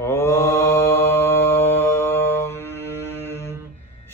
ॐ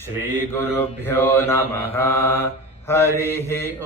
श्रीगुरुभ्यो नमः। हरिः ॐ।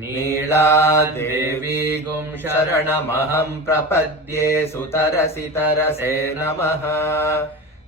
नीलादेवी गुं शरणमहं प्रपद्ये सुतरसि तरसे नमः।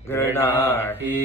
गृणाहि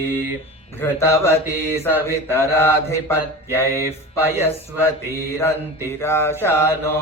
घृतवती सवितराधिपत्यैः पयस्वतीरन्तिराशानो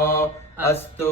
अस्तु।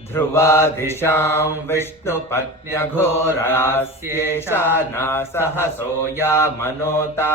ध्रुवाधिशां विष्णुपत्न्यघोरास्येषा नासहसो यामनोता।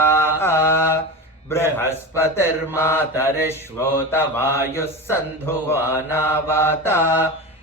बृहस्पतिर्मातरिष्वोत वायुः सन्धुवानावाता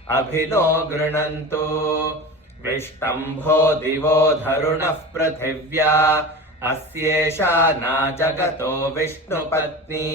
अभिनो गृणन्तु। विष्टम्भो दिवो धरुणः पृथिव्या अस्येषा न जगतो विष्णुपत्नी।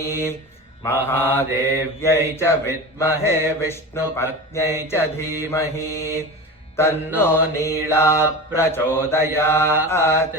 महादेव्यै च विद्महे विष्णुपत्न्यै च धीमहि तन्नो नीला प्रचोदयात्।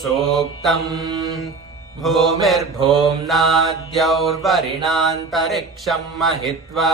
सूक्तम् भूमिर्भूम्नाद्यौर्वरिणान्तरिक्षं महित्वा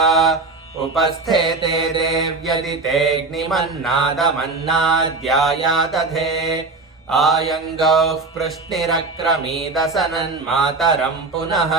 उपस्थेते देव्यदितेऽग्निमन्नादमन्नाद्यायादधे। आयङ्गौः पृश्निरक्रमीदसनन्मातरं पुनः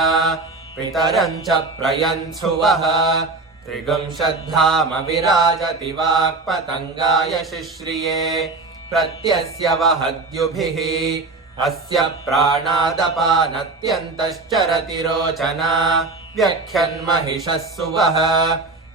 पितरं च प्रयन्सुवः। त्रिगुंशद्धाम विराजति वाक्पतङ्गाय शिश्रिये प्रत्यस्य वहद्युभिः। अस्य प्राणादपानत्यन्तश्चरति रोचना व्यख्यन्महिषः सुवः।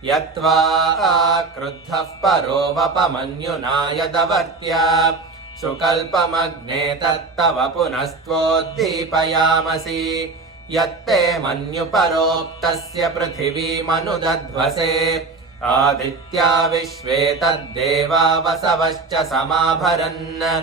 यत्वा क्रुद्धः परो वपमन्युना यदवर्त्या सुकल्पमग्ने तत्तव पुनस्त्वोद्दीपयामसि। यत्ते मन्युपरोक्तस्य पृथिवीमनुदध्वसे। आदित्या विश्वे तद्देवा वसवश्च समाभरन्।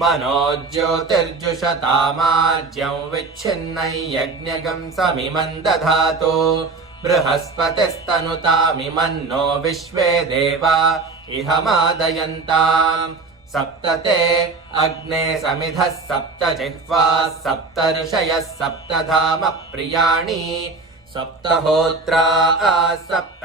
मनोज्योतिर्जुषतामाज्यं विच्छिन्नै यज्ञगं समिमं दधातु। बृहस्पतिस्तनुतामिमन्नो विश्वे देवा इहमादयन्ताम्। सप्तते अग्ने समिधः सप्त जिह्वाः सप्त ऋषयः सप्तधाम प्रियाणि। सप्तहोत्रा सप्त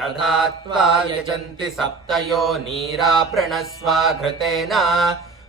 धात्वा यजन्ति सप्तयो नीरापृणस्वा घृतेन।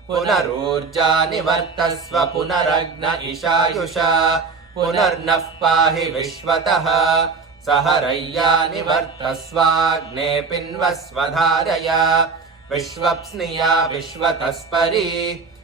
पुनरूर्जा निवर्तस्व पुनरग्न इशायुषा। पुनर्नः पाहि विश्वतः सहरय्या निवर्तस्वाग्ने पिन्वस्वधारय। विश्वप्स्निया विश्वतस्परि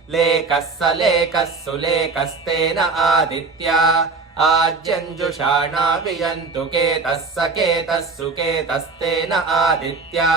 लेकः सलेकः सुलेकस्तेन आदित्या। आज्यञ्जुषाणा वियन्तु केतः सकेतः सुकेतस्तेन आदित्या।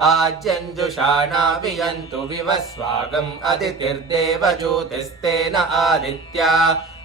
आज्यञ्जुषाणा वियन्तु विवस्वागम् अदितिर्देवज्योतिस्तेन आदित्या।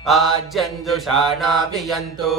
आज्यञ्जुषाणा वियन्तु।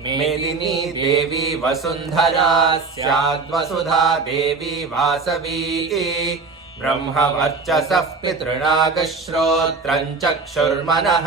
मेदिनी देवी वसुन्धरा स्याद्वसुधा देवी वासवी। ब्रह्मवर्चसः पितृणागः श्रोत्रं चक्षुर्मनः।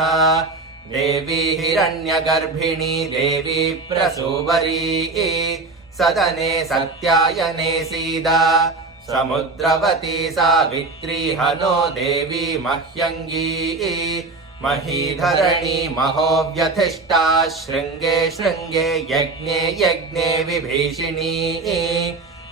देवी हिरण्यगर्भिणी देवी प्रसूवरी। सदने सत्यायने सीदा समुद्रवती सावित्री हनो देवी मह्यङ्गी। महीधरणी महोव्यथिष्ठा शृङ्गे शृङ्गे यज्ञे यज्ञे विभीषिणी।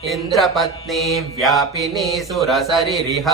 इन्द्रपत्नी व्यापिनी सुरसरिरिह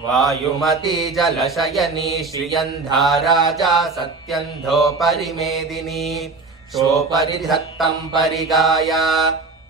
वायुमती जलशयनी श्रियन्धा राजा सत्यन्धोपरिमेदिनी। सोपरिधत्तं परिगाय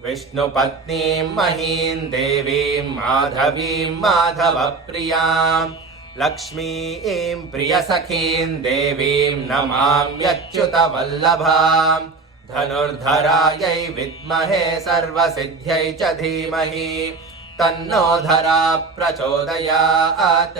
विष्णुपत्नीं महीं देवीं माधवीं माधवप्रियाम्। लक्ष्मीं प्रियसखीं देवीं नमाम्यच्युतवल्लभाम्। धनुर्धरायै विद्महे सर्वसिद्ध्यै च धीमहि तन्नो धरा प्रचोदयात्।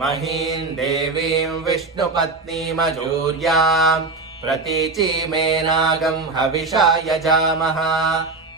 महीं देवीं विष्णुपत्नीमजूर्यां प्रतीचीमेनागं हविषा यजामः।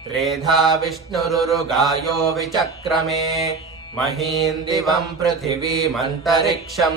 त्रेधा विष्णुरुरुगायो विचक्रमे महीं दिवं पृथिवीमन्तरिक्षं।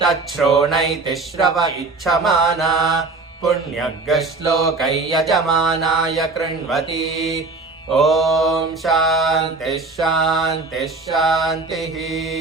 तच्छ्रोणैति श्रव इच्छमाना पुण्यग्श्लोकै यजमानाय कृण्वति। ॐ शान्तिः शान्तिः शान्तिः।